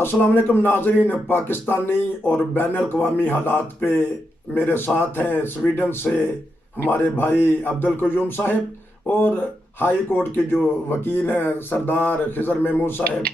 अस्सलाम वालेकुम नाजरीन। पाकिस्तानी और बैन अवी हालात पे मेरे साथ हैं स्वीडन से हमारे भाई अब्दुल कयूम साहब और हाई कोर्ट के जो वकील हैं सरदार खिजर महमूद साहब।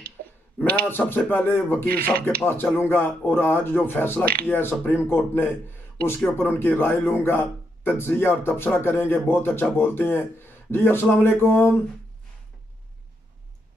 मैं सबसे पहले वकील साहब के पास चलूँगा और आज जो फैसला किया है सुप्रीम कोर्ट ने उसके ऊपर उनकी राय लूँगा, तज्जिया और तबसरा करेंगे। बहुत अच्छा बोलते हैं जी। अस्सलाम वालेकुम।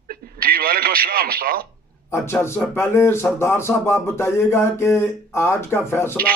जी वालेकुम अस्सलाम साहब। अच्छा सर, पहले सरदार साहब आप बताइएगा कि आज का फैसला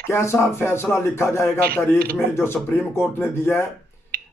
कैसा फैसला लिखा जाएगा तारीख में जो सुप्रीम कोर्ट ने दिया है,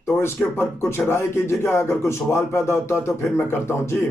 तो इसके ऊपर कुछ राय कीजिएगा। अगर कोई सवाल पैदा होता है तो फिर मैं करता हूँ जी।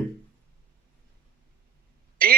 जी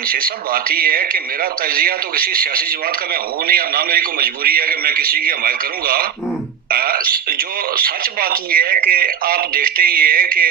नशीर साहब, बात ही है कि मेरा तजिया तो किसी सियासी जमात का मैं हूँ नहीं और ना मेरी को मजबूरी है कि मैं किसी की हमायत करूंगा। जो सच बात ये है कि आप देखते ही है कि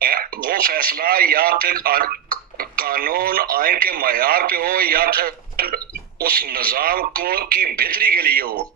वो फैसला या फिर कानून आइन के मयार पे हो या फिर उस निजाम को की बेहतरी के लिए हो।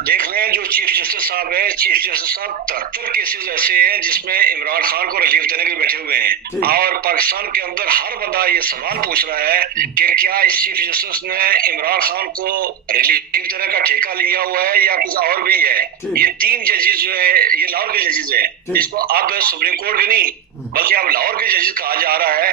देख लें जो चीफ जस्टिस साहब है, चीफ जस्टिस साहब 73 केसेस ऐसे हैं जिसमें इमरान खान को रिलीफ देने के लिए बैठे हुए हैं और पाकिस्तान के अंदर हर बंदा ये सवाल पूछ रहा है कि क्या इस चीफ जस्टिस ने इमरान खान को रिलीफ देने का ठेका लिया हुआ है या कुछ और भी है। ये 3 जजेस जो है ये लाहौर के जजेस हैं, इसको अब सुप्रीम कोर्ट के नहीं बल्कि अब लाहौर के जजेस कहा जा रहा है।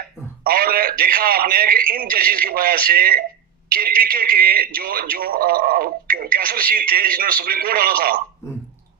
और देखा आपने कि इन जजेस की वजह से केपीके के जो जो कैसर शीट थे जिन्होंने सुप्रीम कोर्ट आना था,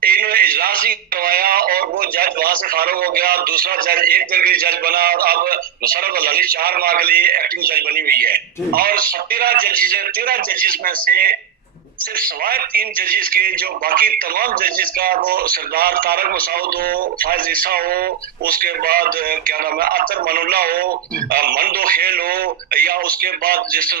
इन्होंने इजलास ही करवाया और वो जज वहां से फारूक हो गया। दूसरा जज 1 दिन के लिए जज बना और अब मुशर्रफ अली 4 माह के लिए एक्टिंग जज बनी हुई है। और 13 जजेस है, 13 जजेस में से सिर्फ सवाए 3 जजेस के, जो बाकी तमाम जजेस का वो सरदार तारक मसूद हो, फायज ईसा हो, उसके बाद क्या नाम है अतर मनुल्ला हो, मंदो खेल हो या उसके बाद जस्टिस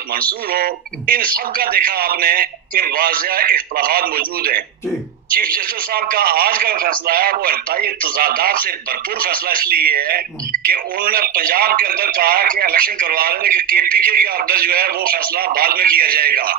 मंसूर हो, इन सब का देखा आपने कि वाज़ेह इख्तिलाफात मौजूद हैं। चीफ जस्टिस साहब का आज का फैसला है वो इंतहाई तजादात से भरपूर फैसला इसलिए है कि उन्होंने पंजाब के अंदर कहा कि इलेक्शन करवा रहे हैं कि केपीके के अंदर जो है वो फैसला बाद में किया जाएगा।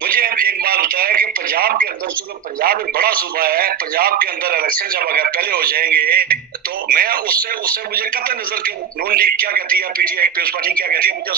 मुझे एक बात बताया कि पंजाब के अंदर, चूंकि पंजाब एक बड़ा सूबा है, पंजाब के अंदर इलेक्शन जब अगर पहले हो जाएंगे तो मैं उससे मुझे कतई नजर कि नून लीग क्या कहती है, पीटीआई पीपल्स पार्टी क्या कहती है, मुझे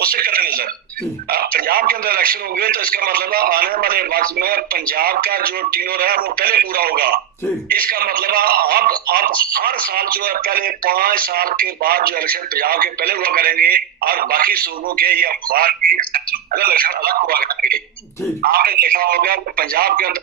उससे कतई नजर पंजाब के अंदर इलेक्शन होंगे तो इसका मतलब है आने वाले वक्त में पंजाब का जो टीनोर है वो पहले पूरा होगा। इसका मतलब अब हर साल जो है पहले 5 साल के बाद जो इलेक्शन पंजाब के पहले हुआ करेंगे और बाकी सूबों के या अखबार की इलेक्शन अलग हुआ करेंगे। आपने देखा होगा कि पंजाब के अंदर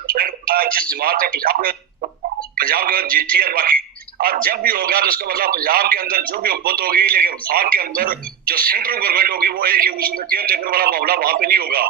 जिस जमात है पंजाब के अंदर जीती है, बाकी और जब भी होगा तो उसका मतलब पंजाब के अंदर जो भी हुकूमत होगी, लेकिन वफाक के अंदर जो सेंट्रल गवर्नमेंट होगी वो एक ही होगी, केयर टेकर वाला मामला वहां पे नहीं होगा।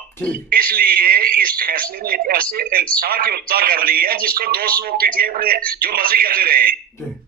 इसलिए इस फैसले ने एक ऐसे इंसान की हत्या कर दी है जिसको दोस्तों पीटीआई वाले जो मर्जी कहते रहे।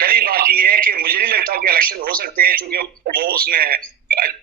पहली बात ये है कि मुझे नहीं लगता कि इलेक्शन हो सकते हैं, क्योंकि वो उसने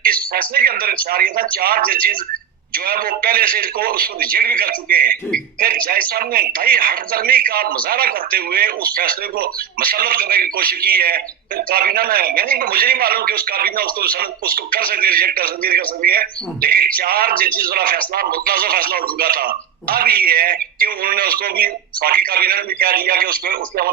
इस फैसले के अंदर इंतजार किया था। 4 जजेस जो है वो पहले से उसको रिजेक्ट भी कर चुके हैं। फिर जज साहब ने इंतहाई हठधर्मी का मुजाहरा करते हुए उस फैसले को मसलत करने की कोशिश की है। फिर काबीना ने मुझे नहीं मालूम कि उस काबीना उसको कर सकती है, रिजेक्ट कर सकती है, लेकिन 4 जजेस वाला फैसला मुतनाज़ फैसला हो चुका था। अब ये है कि उन्होंने उसको भी बाकी काबीना ने भी कह दिया कि उसके अमल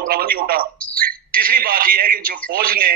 दरामद नहीं होगा। तीसरी बात यह है कि जो फौज ने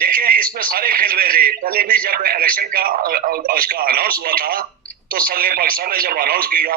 देखे इसमें सारे खेल रहे थे। पहले भी जब इलेक्शन का उसका अनाउंस हुआ था तो सदर पाकिस्तान ने जब अनाउंस किया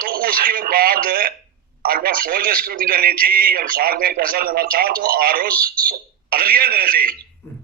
तो उसके बाद अगर फौज ने सिक्योरिटी देनी थी या वफाक ने पैसा देना था तो आरओज अदलिया देने थे,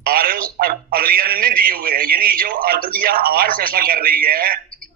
आरओज अदलिया ने नहीं दिए हुए हैं। यानी जो अदलिया आज फैसला कर रही है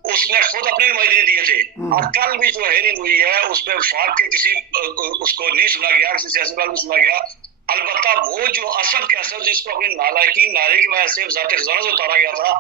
उसने खुद अपने नुमाइंदे दिए थे और कल भी जो हेयरिंग हुई है उसमें वफाक के किसी उसको नहीं सुना गया, किसी सियासतदान को सुना गया। अलबत्ता वो जो असद कैसर जिसको अपनी नालायकी नारे की वजह से वज़ारत खजाना से उतारा गया था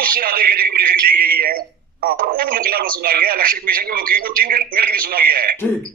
उससे आधे घंटे की ब्रीफिंग ली गई है और उन वकीलों को सुना गया, इलेक्शन कमीशन के वकील को 3 मिनट के लिए सुना गया है।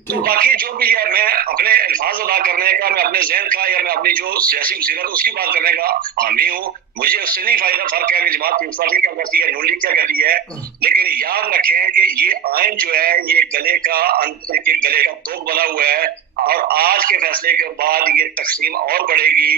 तो बाकी जो भी है मैं अपने अल्फाज अदा करने का, मैं अपने जहन का या मैं अपनी जो सियासी बसीरत उसकी बात करने का हामी हूँ। मुझे उससे नहीं फायदा फर्क है कि जमात पीपल्स पार्टी क्या करती है, नून लीग क्या करती है, लेकिन याद रखें कि ये आइन जो है ये गले का तोप बना हुआ है और आज के फैसले के बाद ये तकसीम और बढ़ेगी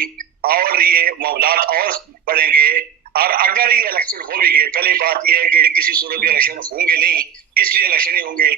और ये मामलात और बढ़ेंगे। और अगर ये इलेक्शन हो भी गए, पहली बात यह है कि किसी सूरत में इलेक्शन होंगे नहीं, इसलिए इलेक्शन नहीं होंगे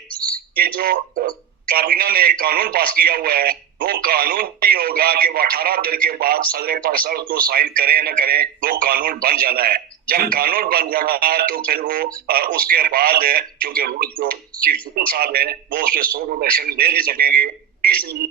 कि जो काबीना ने एक कानून पास किया हुआ है वो कानून नहीं होगा कि वो 18 दिन के बाद सदर पाकिस्तान उसको साइन करें ना करें, वो कानून बन जाना है। जब कानून बन जाना है तो फिर वो उसके बाद चूंकि वो जो चीफ मिनिस्टर साहब हैं वो उस पर 100 वोट एक्शन ले नहीं सकेंगे, इसलिए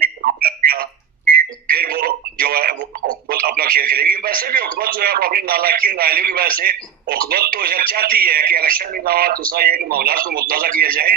फिर वो जो है वो हुकूमत अपना खेल खेलेगी। वैसे भी हुकूमत जो है वो अपनी नालायकी नाहली की वजह से हुकूमत तो जब चाहती है कि इलेक्शन भी ना हो, दूसरा ये कि मामलात को मुतनाज़ा किया जाए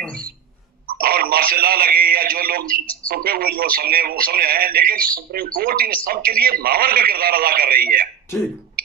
और मार्शल लगे या जो लोग छुपे हुए जो सामने आए, लेकिन सुप्रीम कोर्ट इन सब के लिए मावर का किरदार अदा कर रही है।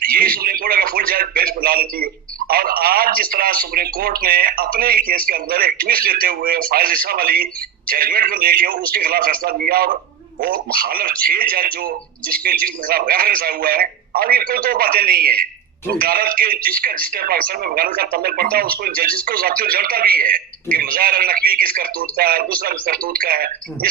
यही सुप्रीम कोर्ट का फुल बेंच बना देती है। और आज जिस तरह सुप्रीम कोर्ट ने अपने ही केस के अंदर एक ट्विस्ट देते हुए फायज इसाम अली जजमेंट को लेके उसके खिलाफ फैसला दिया, और वो हालत 6 जज जिसके खिलाफ रेफरेंस आया हुआ है, और ये कोई तो बातें नहीं है। वकालत के जिसके पाकिस्तान में वकालत का तल्लुक पड़ता है उसको जजेस को जाती जड़ता भी है कि मुजाहिरा नकली किस करतूत का है, दूसरा किस करतूत का है। ये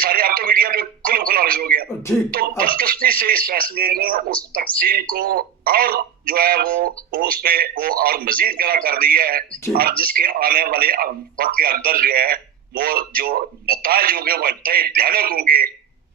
सारे आप तो मीडिया पे खुला हो गया। तो बदकिस्मती से इस फैसले ने उस तकसीम को और जो है वो उस पे वो और मजीद गला कर दिया है, और जिसके आने वाले वक्त के अंदर जो है वो जो नताइज होंगे वो इंतहाई भयानक होंगे।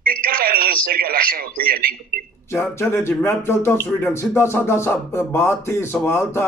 कतई नजर से कि इलेक्शन होते या नहीं होते। चले जी, मैं चलता हूँ स्वीडन। सीधा साधा सा बात थी, सवाल था,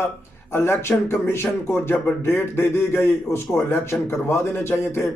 इलेक्शन कमीशन को जब डेट दे दी गई उसको इलेक्शन करवा देने चाहिए थे,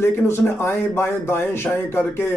लेकिन उसने आए बाएं दाएं शाएं करके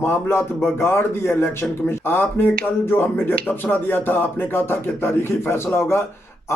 मामला तो बिगाड़ दिया इलेक्शन कमीशन। आपने कल जो हमें जो तबसरा दिया था, आपने कहा था कि तारीखी फैसला होगा।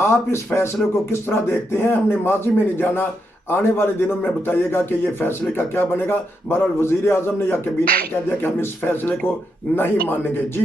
आप इस फैसले को किस तरह देखते हैं? हमने माजी में नहीं जाना, आने वाले दिनों में बताइएगा कि ये फैसले का क्या बनेगा। बहरहाल वजीर आजम ने या कैबिनेट ने कह दिया कि हम इस फैसले को नहीं मानेंगे। जी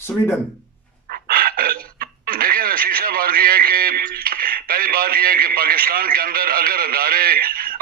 स्वीडन। देखिए नसीर साहब, अर्ज ये है कि पहली बात यह है कि पाकिस्तान के अंदर अगर अदारे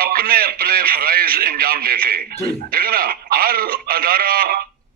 अपने अपने फराइज अंजाम देते, देखो ना, हर अदारा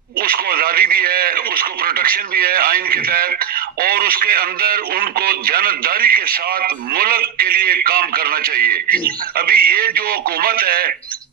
उसको आज़ादी भी है, उसको प्रोटेक्शन भी है आइन के तहत, और उसके अंदर उनको जानदारी के साथ मुल्क के लिए काम करना चाहिए। अभी ये जो हुकूमत है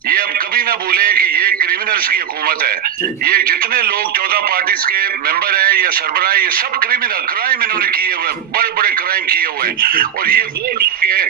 ये अब कभी ना भूले कि ये क्रिमिनल्स की हुकूमत है। ये जितने लोग 14 पार्टीज के मेंबर हैं या सरबराह, ये सब क्रिमिनल क्राइम इन्होंने किए हुए हैं, बड़े बड़े क्राइम किए हुए हैं। और ये वो लोग हैं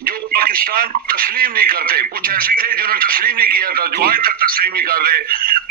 जो पाकिस्तान को तस्लीम नहीं करते। कुछ ऐसे थे जिन्होंने तस्लीम नहीं किया था, जो आज तक तस्लीम नहीं कर रहे,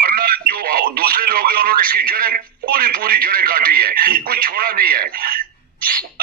वरना जो दूसरे लोग हैं उन्होंने इसकी जड़ें पूरी जड़ें काटी है, कुछ छोड़ा नहीं है।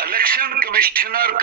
इलेक्शन कमिश्नर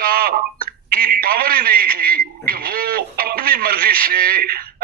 की पावर ही नहीं थी कि वो अपनी मर्जी से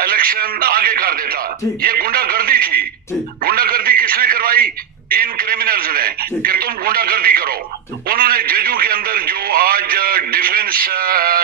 इलेक्शन आगे कर देता। ये गुंडागर्दी थी। गुंडागर्दी किसने करवाई? इन क्रिमिनल्स ने, कि तुम गुंडागर्दी करो। उन्होंने जजों के अंदर जो आज डिफरेंस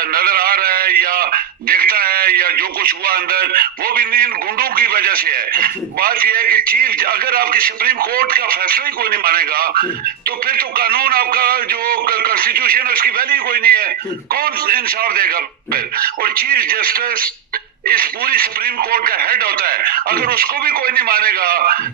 नजर आ रहा है या देखता है या जो कुछ हुआ अंदर, वो भी इन गुंडों की वजह से है। बात यह है कि चीफ, अगर आपकी सुप्रीम कोर्ट का फैसला ही कोई नहीं मानेगा तो फिर तो कानून आपका जो कॉन्स्टिट्यूशन है उसकी वैल्यू कोई नहीं है। कौन इंसाफ देगा फिर? और चीफ जस्टिस इस पूरी सुप्रीम कोर्ट का हेड होता है, अगर उसको भी कोई नहीं मानेगा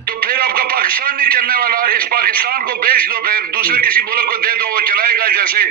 तो फिर आपका पाकिस्तान नहीं चलने वाला। इस पाकिस्तान को बेच दो, फिर दूसरे किसी मुल्क को दे दो, वो चलाएगा जैसे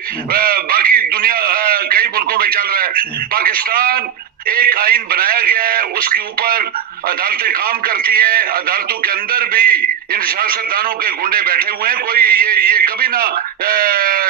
बाकी दुनिया कई मुल्कों में चल रहा है। पाकिस्तान एक आइन बनाया गया है, उसके ऊपर अदालतें काम करती हैं, अदालतों के अंदर भी इन सियासतदानों के गुंडे बैठे हुए हैं। कोई ये कभी ना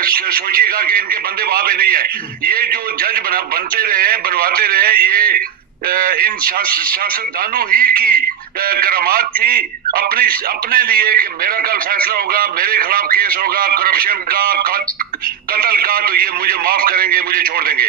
सोचिएगा कि इनके बंदे वहां पे नहीं है। ये जो जज बनवाते रहे, ये इन सियासतदानों ही की करामात थी अपने लिए कि मेरा कल फैसला होगा, मेरे खिलाफ केस होगा करप्शन का, कत्ल का, तो ये मुझे माफ करेंगे, मुझे छोड़ देंगे।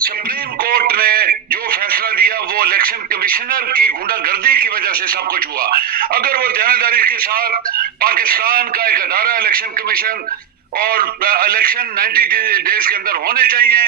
सुप्रीम कोर्ट ने जो फैसला दिया वो इलेक्शन कमिश्नर की गुंडागर्दी की वजह से सब कुछ हुआ। अगर वो ध्यानदारी के साथ पाकिस्तान का एक अदारा इलेक्शन कमीशन और इलेक्शन 90 डेज के अंदर होने चाहिए,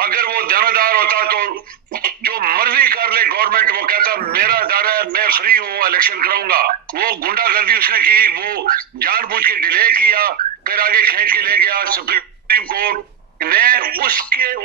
अगर वो ध्यानदार होता तो जो मर्जी कर ले गवर्नमेंट, वो कहता मेरा अदारा है, मैं फ्री हूँ, इलेक्शन कराऊंगा। वो गुंडागर्दी उसने की, वो जानबूझ के डिले किया, फिर आगे खींच के ले गया। सुप्रीम कोर्ट ने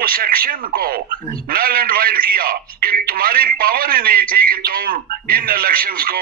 उस एक्शन को नल एंड वाइड किया कि तुम्हारी पावर ही नहीं थी कि तुम इन इलेक्शंस को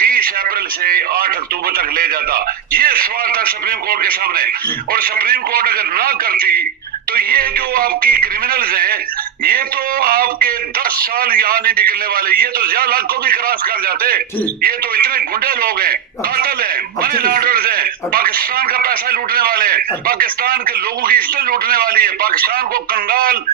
30 अप्रैल से 8 अक्टूबर तक ले जाता। ये सवाल था सुप्रीम कोर्ट के सामने, और सुप्रीम कोर्ट अगर ना करती तो ये जो आपकी क्रिमिनल्स हैं ये तो आपके 10 साल यहाँ नहीं निकलने वाले, ये तो ज़िया लाख को भी क्रॉस कर जाते। ये तो इतने गुंडे लोग हैं, कातिल हैं, मनी लॉन्डर्स हैं, पाकिस्तान का पैसा लूटने वाले हैं, पाकिस्तान के लोगों की इज्जत लूटने वाली है, पाकिस्तान को कंगाल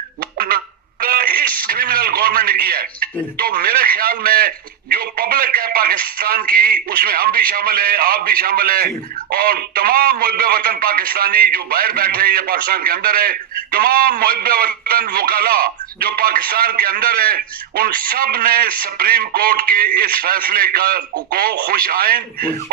इस क्रिमिनल गवर्नमेंट ने किया है। तो मेरे ख्याल में जो पब्लिक है पाकिस्तान की, उसमें हम भी शामिल हैं, आप भी शामिल हैं, और तमाम मुहिब्बे वतन पाकिस्तानी जो बाहर बैठे हैं या पाकिस्तान के अंदर है, तमाम मुहिब्बे वतन वकाला जो पाकिस्तान के अंदर है, उन सब ने सुप्रीम कोर्ट के इस फैसले को खुश आइन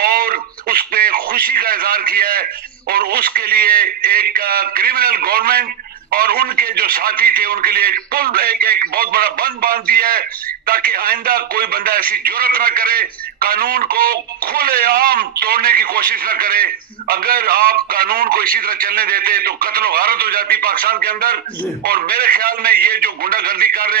और उस पे खुशी का इजहार किया है, और उसके लिए एक क्रिमिनल गवर्नमेंट और उनके जो साथी थे उनके लिए एक बहुत बड़ा बंद बांध दिया है, ताकि आइंदा कोई बंदा ऐसी जुर्रत ना करे, कानून को खुलेआम तोड़ने की कोशिश ना करे। अगर आप कानून को इसी तरह चलने देते तो कत्ल गारत हो जाती पाकिस्तान के अंदर। और मेरे ख्याल में ये जो गुंडागर्दी कर रहे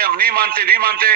हैं, हम नहीं मानते,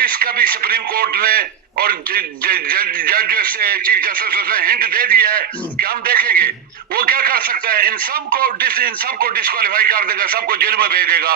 इसका भी सुप्रीम कोर्ट ने और जज से चीफ जस्टिस उसने हिंट दे दिया है कि हम देखेंगे वो क्या कर सकता है, इन सबको डिस्क्वालीफाई कर देगा, सबको जेल में भेज देगा,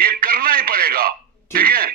ये करना ही पड़ेगा। ठीक है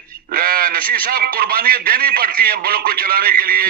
नसीर साहब, कुर्बानियां देनी पड़ती हैं मुल्क को चलाने के लिए,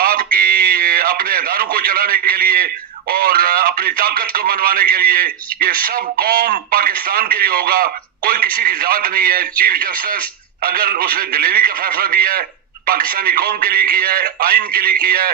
आपकी अपने अदारों को चलाने के लिए और अपनी ताकत को मनवाने के लिए। ये सब कौम पाकिस्तान के लिए होगा, कोई किसी की जात नहीं है। चीफ जस्टिस अगर उसने दिलेरी का फैसला दिया है, पाकिस्तानी कौम के लिए किया है, आइन के लिए किया है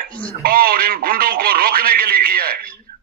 और इन गुंडों को रोकने के लिए किया है,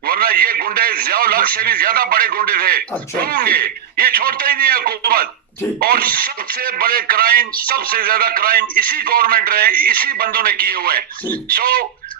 वरना ये गुंडे ज़ियाउल हक से भी ज्यादा बड़े गुंडे थे होंगे, ये छोड़ता ही नहीं है हुकूमत। और सबसे बड़े क्राइम, सबसे ज्यादा क्राइम इसी गवर्नमेंट ने, इसी बंदों ने किए हुए हैं। सो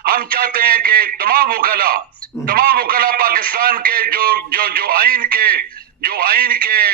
हम चाहते हैं कि तमाम वकला पाकिस्तान के जो आइन के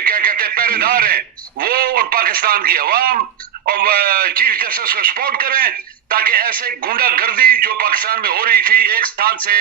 क्या कहते हैं पहरेदार हैं, वो और पाकिस्तान की अवाम और चीफ जस्टिस को सपोर्ट करें, ताकि ऐसे गुंडागर्दी जो पाकिस्तान में हो रही थी 1 साल से,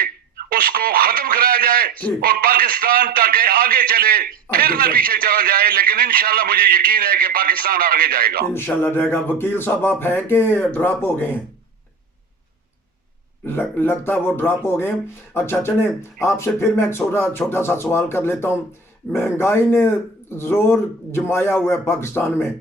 उसको खत्म कराया जाए और पाकिस्तान ताकि आगे चले, फिर न पीछे चला जाए। लेकिन इंशाल्लाह मुझे यकीन है कि पाकिस्तान आगे जाएगा, इंशाल्लाह जाएगा। वकील साहब आप हैं कि ड्रॉप हो गए हैं? लगता वो ड्रॉप हो गए। अच्छा चले, आपसे फिर मैं एक छोटा सा सवाल कर लेता हूँ। महंगाई ने जोर जमाया हुआ है पाकिस्तान में,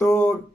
तो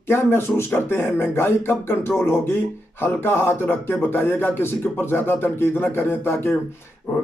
क्या महसूस करते हैं महंगाई कब कंट्रोल होगी? हल्का हाथ रख के बताइएगा, किसी के ऊपर ज्यादा तनकीद ना करें, ताकि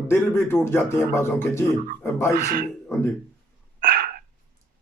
दिल भी टूट जाती हैं बाजों के। जी भाई जी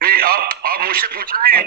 नहीं, आप मुझसे पूछ रहे हैं?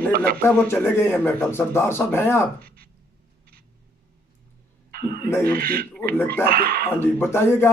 नहीं लगता है वो चले गए हैं मेरे ख्याल। सरदार साहब हैं आप? नहीं, उनकी लगता है कि हाँ जी, बताइएगा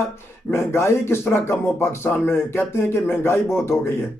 महंगाई किस तरह कम हो पाकिस्तान में? कहते हैं कि महंगाई बहुत हो गई है।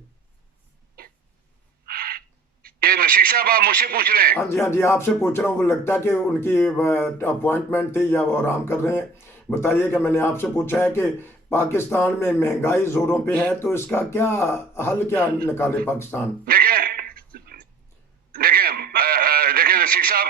ये नसीर साहब आप मुझसे पूछ रहे हैं? हाँ जी आपसे पूछ रहा हूँ। वो लगता है कि उनकी अपॉइंटमेंट थी या वो आराम कर रहे हैं। बताइएगा, मैंने आपसे पूछा है कि पाकिस्तान में महंगाई जोरों पे है, तो इसका क्या हल क्या निकाले पाकिस्तान? देखें नसीर साहब,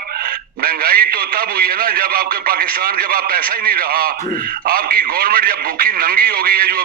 महंगाई तो तब हुई है ना जब आपके पाकिस्तान के पास पैसा ही नहीं रहा। आपकी गवर्नमेंट जब भूखी नंगी हो गई है, जो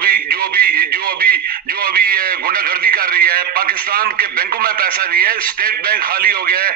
अभी गुंडागर्दी कर रही है, पाकिस्तान के बैंकों में पैसा नहीं है, स्टेट बैंक खाली हो गया है,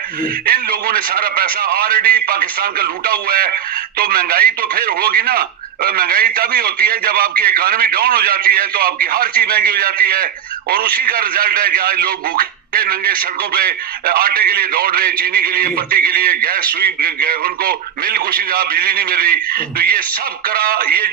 इन लोगों ने सारा पैसा ऑलरेडी पाकिस्तान का लूटा हुआ है। तो महंगाई तो फिर होगी ना। महंगाई तभी होती है जब आपकी इकोनॉमी डाउन हो जाती है, तो आपकी हर चीज महंगी हो जाती है, और उसी का रिजल्ट है कि आज लोग भूखे नंगे सड़कों पे आटे के लिए दौड़ रहे, चीनी के लिए, पत्ती के लिए, गैस हुई, उनको मिल कुछ नहीं रहा, बिजली नहीं मिल रही। तो ये सब करा, ये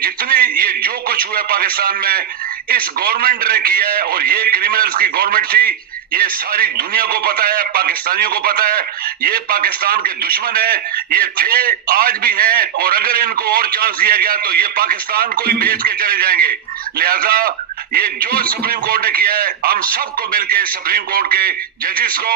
जो कुछ हुआ है पाकिस्तान में, इस गवर्नमेंट ने किया है, और ये क्रिमिनल्स की गवर्नमेंट थी। ये सारी दुनिया को पता है, पाकिस्तानियों को पता है, ये पाकिस्तान के दुश्मन है, ये थे, आज भी हैं, और अगर इनको और चांस दिया गया तो ये पाकिस्तान को ही बेच के चले जाएंगे। लिहाजा ये जो सुप्रीम कोर्ट ने किया है, हम सबको मिलकर सुप्रीम कोर्ट के जजेस को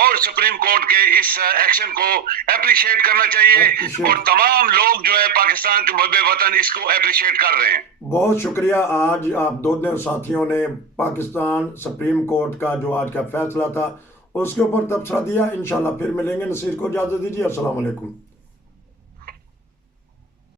और सुप्रीम कोर्ट के इस एक्शन को अप्रिशिएट करना चाहिए, और तमाम लोग जो है पाकिस्तान के मुहिब्बे वतन इसको अप्रिशिएट कर रहे हैं। बहुत शुक्रिया। आज आप दोनों साथियों ने पाकिस्तान सुप्रीम कोर्ट का जो आज का फैसला था उसके ऊपर तबसरा दिया। इंशाल्लाह फिर मिलेंगे। नसीर को इजाजत दीजिए। अस्सलाम वालेकुम।